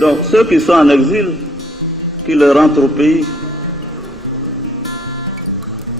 Donc ceux qui sont en exil, qu'ils rentrent au pays.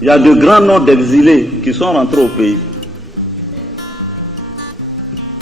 Il y a de grands noms d'exilés qui sont rentrés au pays.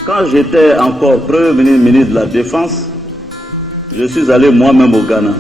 Quand j'étais encore Premier ministre de la Défense, je suis allé moi-même au Ghana.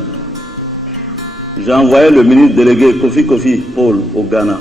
J'ai envoyé le ministre délégué Kofi Paul au Ghana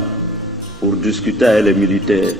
pour discuter avec les militaires.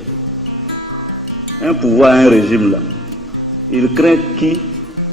Un pouvoir, un régime là, il craint qui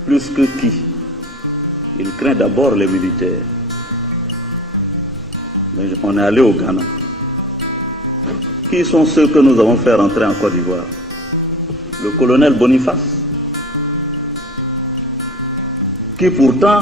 plus que qui? Il craint d'abord les militaires. Mais on est allé au Ghana. Qui sont ceux que nous avons fait rentrer en Côte d'Ivoire? Le colonel Boniface, qui pourtant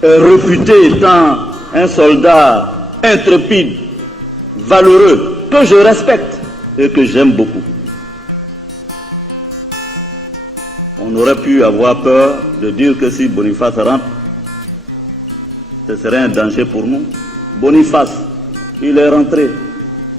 est réputé étant un soldat intrépide, valeureux, que je respecte et que j'aime beaucoup. On aurait pu avoir peur de dire que si Boniface rentre, ce serait un danger pour nous. Boniface, il est rentré.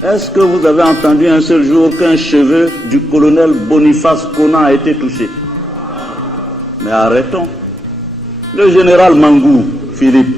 Est-ce que vous avez entendu un seul jour qu'un cheveu du colonel Boniface Conan a été touché? Mais arrêtons. Le général Mangou, Philippe,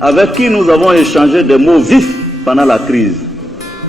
avec qui nous avons échangé des mots vifs pendant la crise,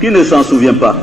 qui ne s'en souvient pas?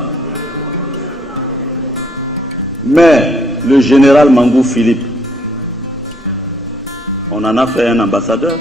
Mais le général Mangou Philippe, on en a fait un ambassadeur.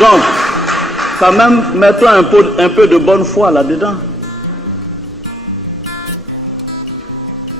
Donc, quand même, mettons un peu de bonne foi là-dedans.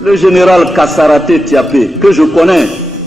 Le général Kassaraté Tiapé, que je connais,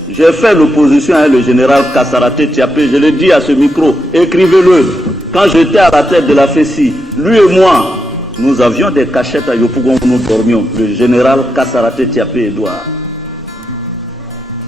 j'ai fait l'opposition avec le général Kassaraté Tiapé, je l'ai dit à ce micro, écrivez-le. Quand j'étais à la tête de la FESI, lui et moi, nous avions des cachettes à Yopougon où nous dormions, le général Kassaraté Tiapé Edouard.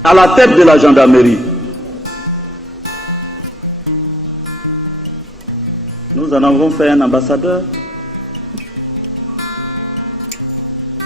À la tête de la gendarmerie. Nous en avons fait un ambassadeur.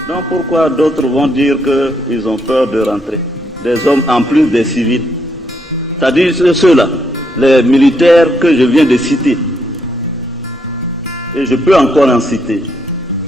Donc pourquoi d'autres vont dire qu'ils ont peur de rentrer? Des hommes en plus des civils. C'est-à-dire ceux-là, les militaires que je viens de citer. Et je peux encore en citer.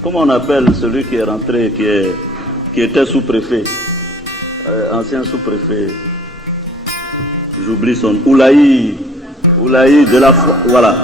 Comment on appelle celui qui est rentré, qui était sous-préfet, ancien sous-préfet, j'oublie son... Oulaï de la... Voilà.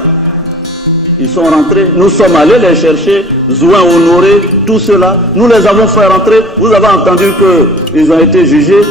Ils sont rentrés, nous sommes allés les chercher, Zouin Honoré, tout cela, nous les avons fait rentrer. Vous avez entendu qu'ils ont été jugés?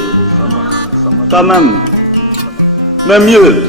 Quand même. Mais mieux,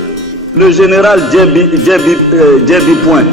le général Djebi Point,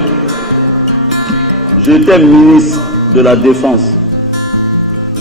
j'étais ministre de la Défense.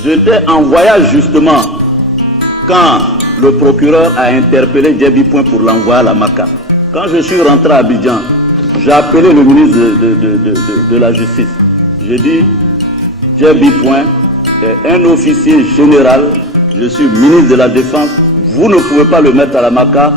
J'étais en voyage justement quand le procureur a interpellé Djebi Point pour l'envoyer à la Maca. Quand je suis rentré à Abidjan, j'ai appelé le ministre de la Justice. J'ai dit, Djebi Point est un officier général, je suis ministre de la Défense, vous ne pouvez pas le mettre à la Maca,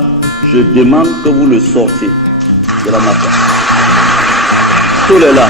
je demande que vous le sortiez de la Maca. Tout est là.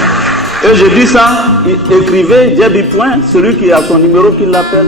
Et je dis ça, écrivez Djebi Point, celui qui a son numéro qui l'appelle.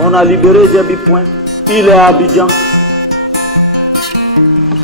On a libéré Djebi Point, il est à Abidjan.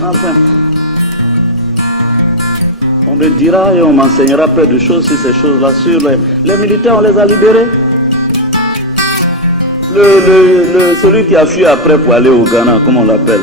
Enfin. On me dira et on m'enseignera peu de choses sur ces choses-là. Sur les militaires, on les a libérés. Celui qui a fui après pour aller au Ghana, comment on l'appelle?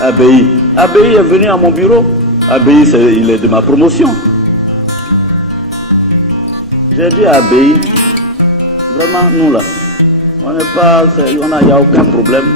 Abéi. Abéi est venu à mon bureau. Abéi, il est de ma promotion. J'ai dit à Abéi, vraiment, nous là, on n'est pas, il n'y a aucun problème.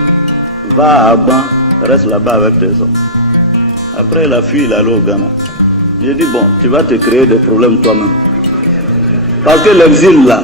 Va à Aban, reste là-bas avec tes hommes. Après, il a fui, il est allé au Ghana. J'ai dit, bon, tu vas te créer des problèmes toi-même. Parce que l'exil, là,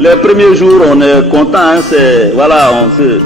les premiers jours, on est content, hein, c'est... Voilà, on fait...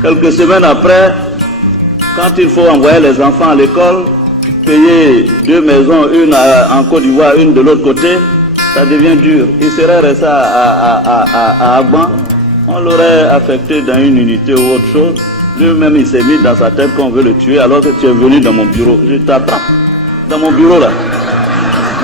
Quelques semaines après, quand il faut envoyer les enfants à l'école, payer 2 maisons, une en Côte d'Ivoire, une de l'autre côté, ça devient dur. Il serait resté à Agban, on l'aurait affecté dans une unité ou autre chose. Lui-même, il s'est mis dans sa tête qu'on veut le tuer alors que tu es venu dans mon bureau. Je t'attrape dans mon bureau là.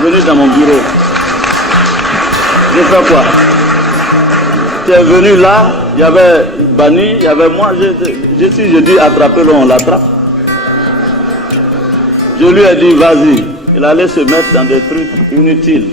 Venu dans mon bureau. Je fais quoi? Tu es venu là, il y avait Bani, il y avait moi. Je dis attrapez-le, on l'attrape. Je lui ai dit vas-y. Il allait se mettre dans des trucs inutiles.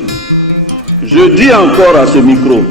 Je dis encore à ce micro,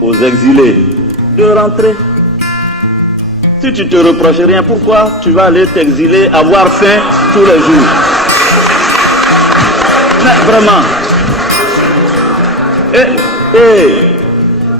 aux exilés, de rentrer. Si tu te reproches rien, pourquoi tu vas aller t'exiler, avoir faim tous les jours? Mais vraiment. Et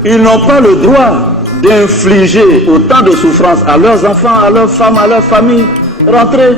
ils n'ont pas le droit d'infliger autant de souffrance à leurs enfants, à leurs femmes, à leurs familles. Rentrez.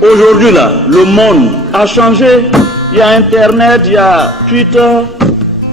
Aujourd'hui, là, le monde a changé. Il y a Internet, il y a Twitter.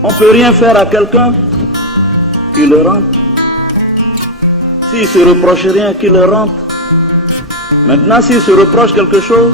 On ne peut rien faire à quelqu'un qui le rentre. S'il ne se reproche rien, qu'il le rentre. Maintenant, s'il se reproche quelque chose,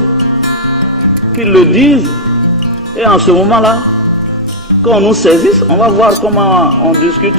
qu'il le dise. Et en ce moment-là, quand on nous saisisse, on va voir comment on discute.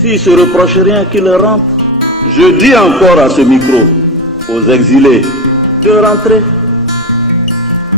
S'il ne se reproche rien, qu'il le rentre. Je dis encore à ce micro, aux exilés, de rentrer.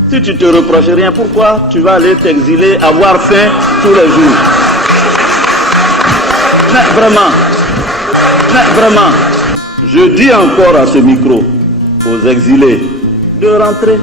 Si tu te reproches rien, pourquoi tu vas aller t'exiler, avoir faim tous les jours? Mais vraiment, je dis encore à ce micro, aux exilés, de rentrer.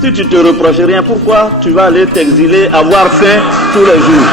Si tu te reproches rien, pourquoi tu vas aller t'exiler, avoir faim tous les jours?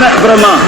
Mais vraiment.